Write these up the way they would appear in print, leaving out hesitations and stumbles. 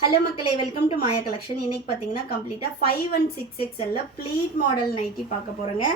Hello மக்களே, welcome to Maya collection. இன்னைக்கு பார்த்தீங்கன்னா கம்ப்ளீட்டாக 5 and 6XL pleat model nightie பார்க்க போகிறோங்க.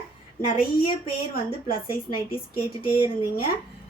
நிறைய பேர் வந்து ப்ளஸ் சைஸ் நைட்டிஸ் கேட்டுகிட்டே இருந்தீங்க.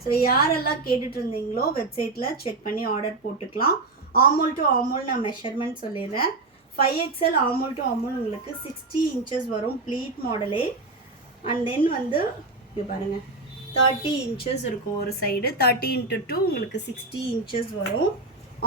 ஸோ யாரெல்லாம் கேட்டுட்டு இருந்தீங்களோ வெப்சைட்டில் செக் பண்ணி ஆர்டர் போட்டுக்கலாம். ஆமோல் டு ஆமோல் நான் மெஷர்மெண்ட் சொல்லிடுறேன். 5XL ஆமோல் டு ஆமோல் உங்களுக்கு 60 inches வரும் ப்ளீட் மாடலே. அண்ட் தென் வந்து இங்கே பாருங்கள் 30 inches இருக்கும் ஒரு சைடு. 30 into 2 உங்களுக்கு 60 inches வரும்.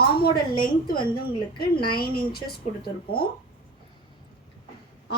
ஆமோட லெங்த் வந்து உங்களுக்கு 9 inches கொடுத்துருக்கோம்.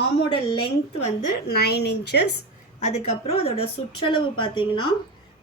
ஆமோட லெங்த் வந்து 9 inches. அதுக்கப்புறம் அதோட சுற்றளவு பார்த்தீங்கன்னா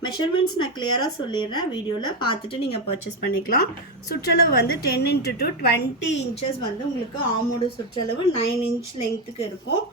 மெஷர்மெண்ட்ஸ் நான் கிளியராக சொல்லிடுறேன், வீடியோவில் பார்த்துட்டு நீங்கள் பர்ச்சேஸ் பண்ணிக்கலாம். சுற்றளவு வந்து 10 into 2 20 inches வந்து உங்களுக்கு ஆமோட சுற்றளவு 9 inch லெங்த்துக்கு இருக்கும்.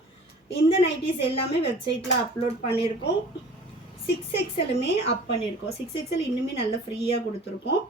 இந்த நைட்டிஸ் எல்லாமே வெப்சைட்டில் அப்லோட் பண்ணியிருக்கோம். 6XLமே அப் பண்ணியிருக்கோம். 6XL இன்னுமே நல்லா ஃப்ரீயாக கொடுத்துருக்கோம்.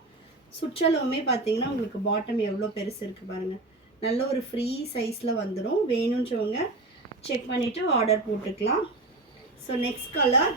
சுற்றளவுமே பார்த்தீங்கன்னா உங்களுக்கு பாட்டம் எவ்வளோ பெருசு இருக்குது பாருங்கள். நல்ல ஒரு ஃப்ரீ சைஸில் வந்துடும். வேணுன்றவங்க செக் பண்ணிவிட்டு ஆர்டர் போட்டுக்கலாம். ஸோ நெக்ஸ்ட் கலர்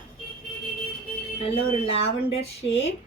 நல்ல ஒரு லாவெண்டர் ஷேட்,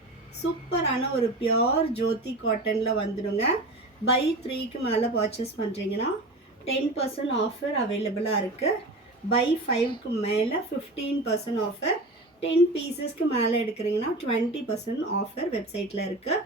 சூப்பரான ஒரு பியோர் ஜோதி காட்டனில் வந்துடுங்க. பை 3க்கு மேலே பர்ச்சேஸ் பண்ணுறீங்கன்னா 10% ஆஃபர் அவைலபிளாக இருக்குது. பை 5க்கு மேலே 15% ஆஃபர். 10 பீசஸ்க்கு மேலே எடுக்கிறீங்கன்னா 20% ஆஃபர் வெப்சைட்டில் இருக்குது.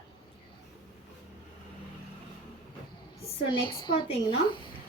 ஸோ நெக்ஸ்ட் பார்த்தீங்கன்னா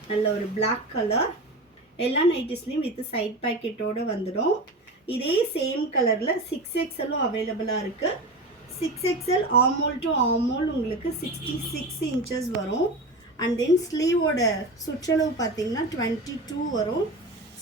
நல்ல ஒரு பிளாக் கலர், எல்லா நைட்டிஸ்லேயும் வித் சைட் பேக்கெட்டோடு வந்துடும். இதே சேம் கலரில் 6XLம் அவைலபிளாக இருக்குது. 6XL ஆமோல் டு ஆமோல் உங்களுக்கு 66 inches வரும். அண்ட் தென் ஸ்லீவோட சுற்றளவு பார்த்தீங்கன்னா 22 வரும்.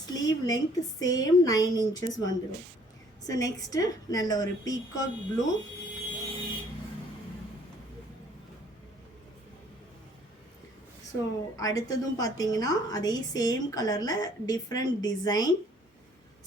ஸ்லீவ் லெங்க் சேம் 9 inches வந்துடும். ஸோ நெக்ஸ்ட்டு நல்ல ஒரு பீகாக் ப்ளூ, ஸோ அடுத்ததும் பார்த்தீங்கன்னா அதே சேம் கலரில் டிஃப்ரெண்ட் டிசைன்.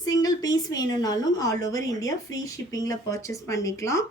சிங்கிள் பீஸ் வேணும்னாலும் ஆல் ஓவர் இந்தியா ஃப்ரீ ஷிப்பிங்கில் பர்ச்சேஸ் பண்ணிக்கலாம்.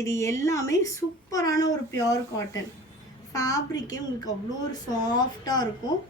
இது எல்லாமே சூப்பரான ஒரு பியோர் காட்டன் ஃபேப்ரிக்கே உங்களுக்கு அவ்வளோ ஒரு சாஃப்டாக இருக்கும்.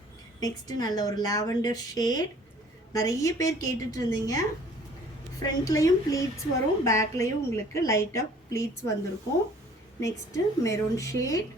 நெக்ஸ்ட்டு நல்ல ஒரு லாவெண்டர் ஷேட், நிறைய பேர் கேட்டுட்டு இருந்தீங்க. ஃப்ரண்ட்லேயும் ப்ளீட்ஸ் வரும், பேக்லேயும் உங்களுக்கு லைட்டாக ப்ளீட்ஸ் வந்திருக்கும். Next maroon shade.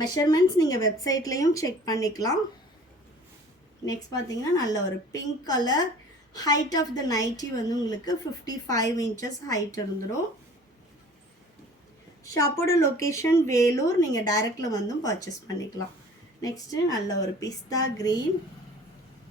மெஷர்மெண்ட்ஸ் நீங்கள் வெப்சைட்லேயும் செக் பண்ணிக்கலாம். நெக்ஸ்ட் பார்த்தீங்கன்னா நல்ல ஒரு pink colour. Height of the nighty வந்து உங்களுக்கு 55 inches ஹைட் இருந்துடும். ஷாப்போட லொக்கேஷன் வேலூர், நீங்கள் டைரெக்டில் வந்தும் பர்ச்சேஸ் பண்ணிக்கலாம். நெக்ஸ்ட்டு நல்ல ஒரு பிஸ்தா க்ரீன்,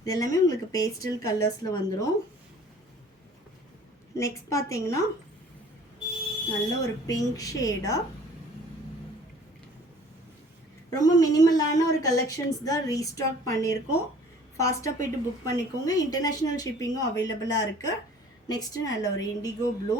இது எல்லாமே உங்களுக்கு பேஸ்டல் கலர்ஸில் வந்துடும். நெக்ஸ்ட் பார்த்தீங்கன்னா நல்ல ஒரு பிங்க் ஷேடாக, ரொம்ப மினிமலான ஒரு கலெக்ஷன்ஸ் தான் ரீஸ்டாக் பண்ணியிருக்கோம். ஃபாஸ்ட்டாக போய்ட்டு புக் பண்ணிக்கோங்க. இன்டர்நேஷ்னல் ஷிப்பிங்கும் அவைலபிளாக இருக்குது. நெக்ஸ்ட்டு நல்ல ஒரு இண்டிகோ ப்ளூ.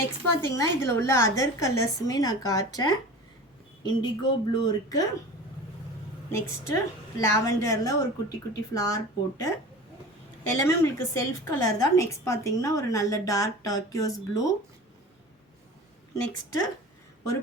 நெக்ஸ்ட் பார்த்தீங்கன்னா இதில் உள்ள அதர் கலர்ஸுமே நான் காட்டுறேன். இண்டிகோ ப்ளூ இருக்குது. நெக்ஸ்ட்டு லாவெண்டரில் ஒரு குட்டி குட்டி ஃப்ளவர் போட்டு எல்லாமே உங்களுக்கு செல்ஃப் கலர் தான். நெக்ஸ்ட் பார்த்தீங்கன்னா ஒரு நல்ல டார்க் டர்க்கியோஸ் ப்ளூ. நெக்ஸ்ட்டு ஒரு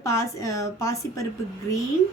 பாசிப்பருப்பு க்ரீன்.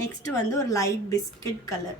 நெக்ஸ்ட்டு வந்து ஒரு லைட் பிஸ்கட் கலர்.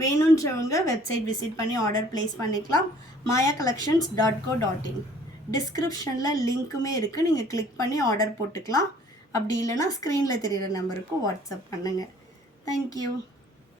வேணுன்றவங்க வெப்சைட் விசிட் பண்ணி ஆர்டர் ப்ளேஸ் பண்ணிக்கலாம். mayacollections.co.in டிஸ்கிரிப்ஷனில் லிங்க்குமே இருக்குது, நீங்கள் கிளிக் பண்ணி ஆர்டர் போட்டுக்கலாம். அப்படி இல்லைனா ஸ்க்ரீனில் தெரிகிற நம்பருக்கு வாட்ஸ்அப் பண்ணுங்கள். தேங்க்யூ.